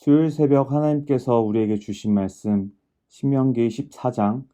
수요일 새벽 하나님께서 우리에게 주신 말씀 신명기 14장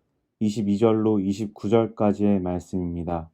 22절로 29절까지의 말씀입니다.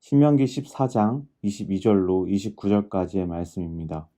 신명기 14장 22절로 29절까지의 말씀입니다.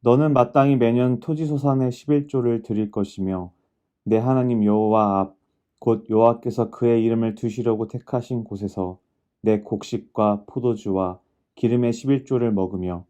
너는 마땅히 매년 토지소산의 11조를 드릴 것이며 내 하나님 여호와 앞 곧 여호와께서 그의 이름을 두시려고 택하신 곳에서 내 곡식과 포도주와 기름의 11조를 먹으며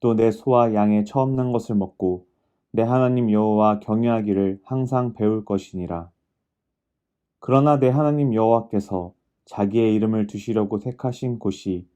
또 내 소와 양의 처음 난 것을 먹고 내 하나님 여호와 경외하기를 항상 배울 것이니라. 그러나 내 하나님 여호와께서 자기의 이름을 두시려고 택하신 곳이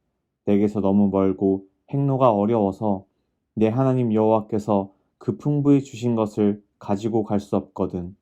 내게서 너무 멀고 행로가 어려워서 내 하나님 여호와께서 그 풍부히 주신 것을 가지고 갈 수 없거든.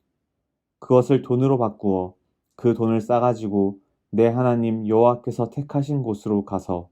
그것을 돈으로 바꾸어 그 돈을 싸가지고 내 하나님 여호와께서 택하신 곳으로 가서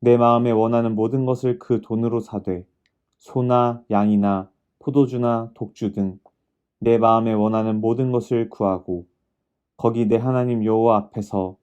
내 마음에 원하는 모든 것을 그 돈으로 사되 소나 양이나 포도주나 독주 등 내 마음에 원하는 모든 것을 구하고 거기 내 하나님 여호와 앞에서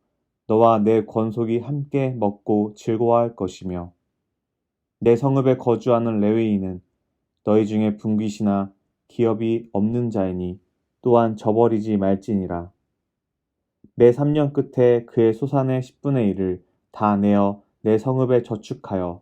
너와 내 권속이 함께 먹고 즐거워할 것이며 내 성읍에 거주하는 레위인은 너희 중에 분깃이나 기업이 없는 자이니 또한 저버리지 말지니라. 매 3년 끝에 그의 소산의 10분의 1을 다 내어 내 성읍에 저축하여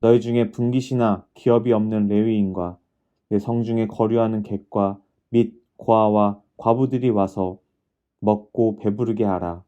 너희 중에 분깃이나 기업이 없는 레위인과 내 성중에 거류하는 객과 및 고아와 과부들이 와서 먹고 배부르게 하라.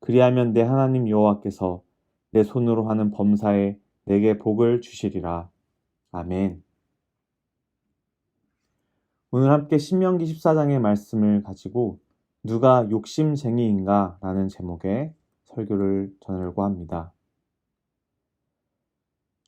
그리하면 내 하나님 여호와께서 내 손으로 하는 범사에 내게 복을 주시리라. 아멘. 오늘 함께 신명기 14장의 말씀을 가지고 누가 욕심쟁이인가 라는 제목의 설교를 전하려고 합니다.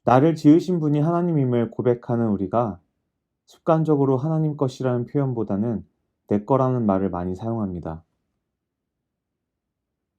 나를 지으신 분이 하나님임을 고백하는 우리가 습관적으로 하나님 것이라는 표현보다는 내 거라는 말을 많이 사용합니다.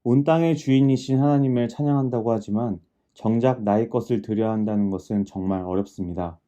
온 땅의 주인이신 하나님을 찬양한다고 하지만 정작 나의 것을 드려야 한다는 것은 정말 어렵습니다.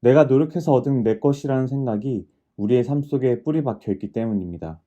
내가 노력해서 얻은 내 것이라는 생각이 우리의 삶 속에 뿌리 박혀 있기 때문입니다.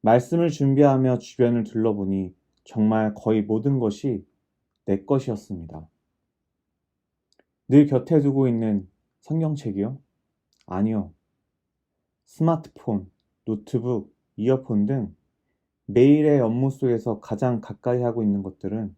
말씀을 준비하며 주변을 둘러보니 정말 거의 모든 것이 내 것이었습니다. 늘 곁에 두고 있는 성경책이요? 아니요. 스마트폰, 노트북, 이어폰 등 매일의 업무 속에서 가장 가까이 하고 있는 것들은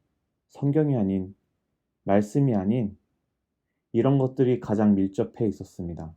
성경이 아닌, 말씀이 아닌 이런 것들이 가장 밀접해 있었습니다.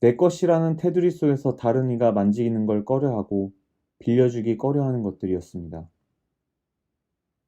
내 것이라는 테두리 속에서 다른 이가 만지는 걸 꺼려하고 빌려주기 꺼려하는 것들이었습니다.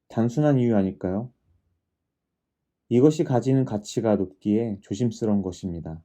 단순한 이유 아닐까요? 이것이 가지는 가치가 높기에 조심스러운 것입니다.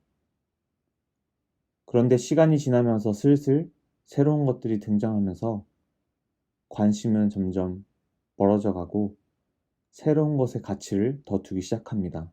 그런데 시간이 지나면서 슬슬 새로운 것들이 등장하면서 관심은 점점 멀어져 가고 새로운 것의 가치를 더 두기 시작합니다.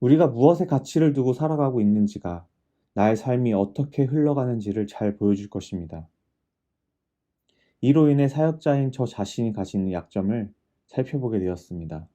우리가 무엇에 가치를 두고 살아가고 있는지가 나의 삶이 어떻게 흘러가는지를 잘 보여줄 것입니다. 이로 인해 사역자인 저 자신이 가지는 약점을 살펴보게 되었습니다.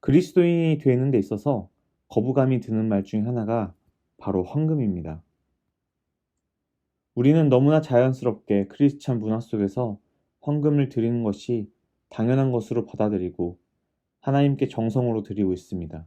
그리스도인이 되는 데 있어서 거부감이 드는 말 중 하나가 바로 헌금입니다. 우리는 너무나 자연스럽게 크리스찬 문화 속에서 헌금을 드리는 것이 당연한 것으로 받아들이고 하나님께 정성으로 드리고 있습니다.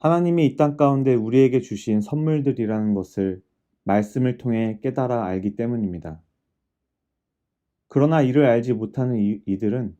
하나님이 이 땅 가운데 우리에게 주신 선물들이라는 것을 말씀을 통해 깨달아 알기 때문입니다. 그러나 이를 알지 못하는 이들은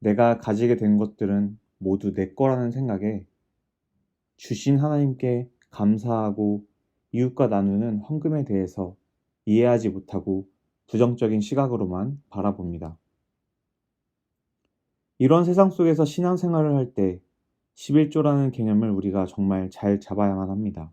내가 가지게 된 것들은 모두 내 거라는 생각에 주신 하나님께 감사하고 이웃과 나누는 헌금에 대해서 이해하지 못하고 부정적인 시각으로만 바라봅니다. 이런 세상 속에서 신앙생활을 할 때 11조라는 개념을 우리가 정말 잘 잡아야만 합니다.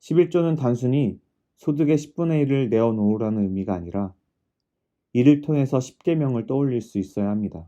11조는 단순히 소득의 10분의 1을 내어놓으라는 의미가 아니라 이를 통해서 10계명을 떠올릴 수 있어야 합니다.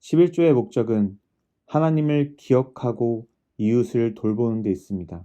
11조의 목적은 하나님을 기억하고 이웃을 돌보는 데 있습니다.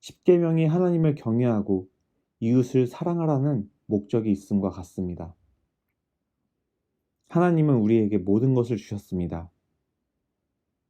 10계명이 하나님을 경외하고 이웃을 사랑하라는 목적이 있음과 같습니다. 하나님은 우리에게 모든 것을 주셨습니다.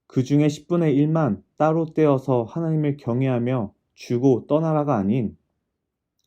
그 중에 10분의 1만 따로 떼어서 하나님을 경외하며 주고 떠나라가 아닌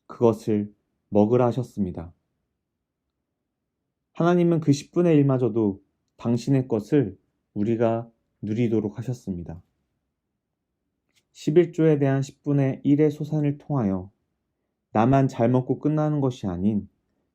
그것을 먹으라 하셨습니다. 하나님은 그 10분의 1마저도 당신의 것을 우리가 누리도록 하셨습니다. 11조에 대한 10분의 1의 소산을 통하여 나만 잘 먹고 끝나는 것이 아닌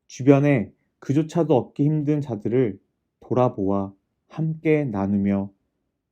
주변에 그조차도 얻기 힘든 자들을 돌아보아 함께 나누며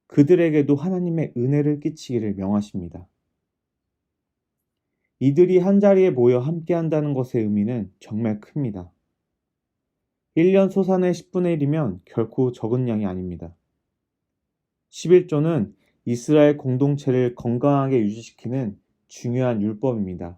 그들에게도 하나님의 은혜를 끼치기를 명하십니다. 이들이 한자리에 모여 함께 한다는 것의 의미는 정말 큽니다. 1년 소산의 10분의 1이면 결코 적은 양이 아닙니다. 11조는 이스라엘 공동체를 건강하게 유지시키는 중요한 율법입니다.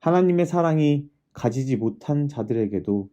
하나님의 사랑이 가지지 못한 자들에게도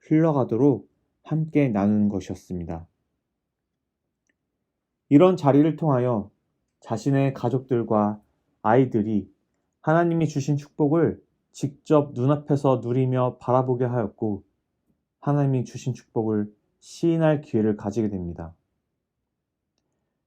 흘러가도록 함께 나누는 것이었습니다. 이런 자리를 통하여 자신의 가족들과 아이들이 하나님이 주신 축복을 직접 눈앞에서 누리며 바라보게 하였고 하나님이 주신 축복을 시인할 기회를 가지게 됩니다.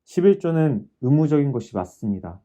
11조는 의무적인 것이 맞습니다.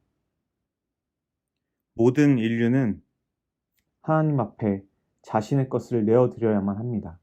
모든 인류는 하나님 앞에 자신의 것을 내어드려야만 합니다.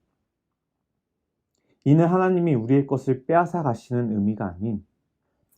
이는 하나님이 우리의 것을 빼앗아 가시는 의미가 아닌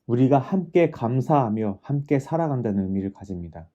우리가 함께 감사하며 함께 살아간다는 의미를 가집니다.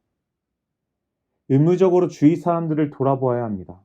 의무적으로 주위 사람들을 돌아보아야 합니다.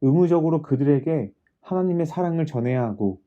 의무적으로 그들에게 하나님의 사랑을 전해야 하고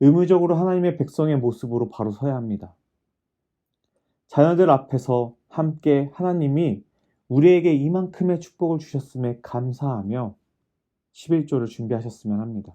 의무적으로 하나님의 백성의 모습으로 바로 서야 합니다. 자녀들 앞에서 함께 하나님이 우리에게 이만큼의 축복을 주셨음에 감사하며 11조를 준비하셨으면 합니다.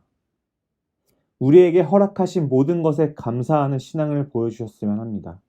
우리에게 허락하신 모든 것에 감사하는 신앙을 보여주셨으면 합니다.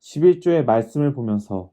11조의 말씀을 보면서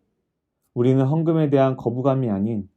우리는 헌금에 대한 거부감이 아닌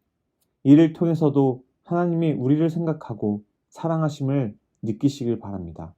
이를 통해서도 하나님이 우리를 생각하고 사랑하심을 느끼시길 바랍니다.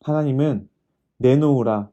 하나님은 내놓으라,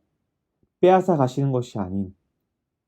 빼앗아 가시는 것이 아닌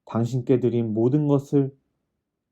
당신께 드린 모든 것을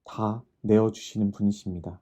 다 내어주시는 분이십니다.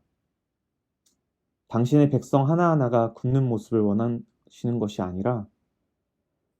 당신의 백성 하나하나가 굳는 모습을 원하시는 것이 아니라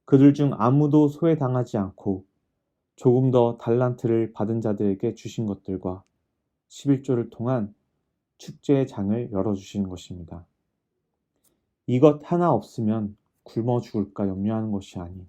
그들 중 아무도 소외당하지 않고 조금 더 달란트를 받은 자들에게 주신 것들과 11조를 통한 축제의 장을 열어주시는 것입니다. 이것 하나 없으면 굶어 죽을까 염려하는 것이 아닌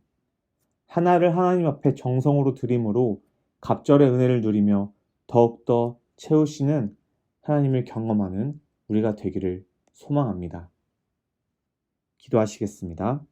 하나를 하나님 앞에 정성으로 드림으로 갑절의 은혜를 누리며 더욱더 채우시는 하나님을 경험하는 우리가 되기를 소망합니다. 기도하시겠습니다.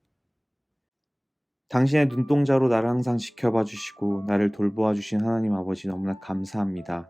당신의 눈동자로 나를 항상 지켜봐 주시고 나를 돌보아 주신 하나님 아버지 너무나 감사합니다.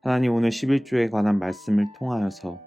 하나님 오늘 11조에 관한 말씀을 통하여서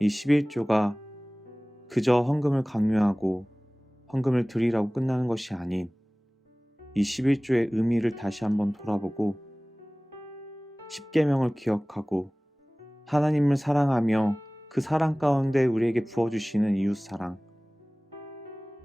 이 11조가 그저 헌금을 강요하고 헌금을 드리라고 끝나는 것이 아닌 이 11조의 의미를 다시 한번 돌아보고 십계명을 기억하고 하나님을 사랑하며 그 사랑 가운데 우리에게 부어주시는 이웃사랑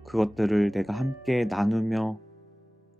그것들을 내가 함께 나누며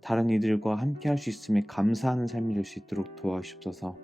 다른 이들과 함께 할 수 있음에 감사하는 삶이 될 수 있도록 도와주시옵소서.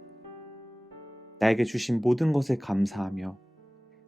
나에게 주신 모든 것에 감사하며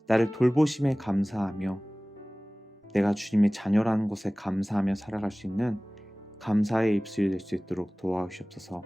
나를 돌보심에 감사하며 내가 주님의 자녀라는 것에 감사하며 살아갈 수 있는 감사의 입술이 될 수 있도록 도와주시옵소서.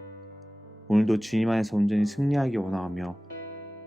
오늘도 주님 안에서 온전히 승리하기 원하오며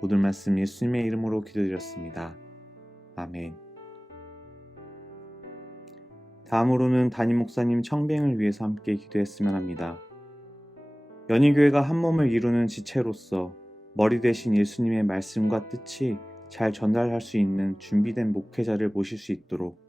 모든 말씀 예수님의 이름으로 기도드렸습니다. 아멘. 다음으로는 담임 목사님 청빙을 위해서 함께 기도했으면 합니다. 연희교회가 한 몸을 이루는 지체로서 머리 대신 예수님의 말씀과 뜻이 잘 전달할 수 있는 준비된 목회자를 모실 수 있도록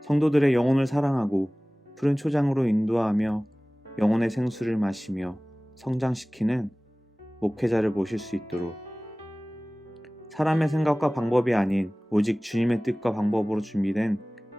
성도들의 영혼을 사랑하고 푸른 초장으로 인도하며 영혼의 생수를 마시며 성장시키는 목회자를 모실 수 있도록 사람의 생각과 방법이 아닌 오직 주님의 뜻과 방법으로 준비된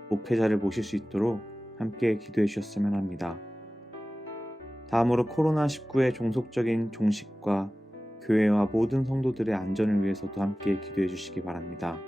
목회자를 모실 수 있도록 함께 기도해 주셨으면 합니다. 다음으로 코로나19의 종속적인 종식과 교회와 모든 성도들의 안전을 위해서도 함께 기도해 주시기 바랍니다.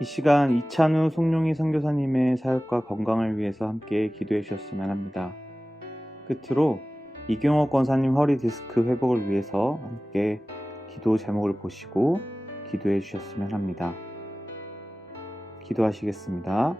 이 시간 이찬우 송룡희 선교사님의 사역과 건강을 위해서 함께 기도해 주셨으면 합니다. 끝으로 이경옥 권사님 허리 디스크 회복을 위해서 함께 기도 제목을 보시고 기도해 주셨으면 합니다. 기도하시겠습니다.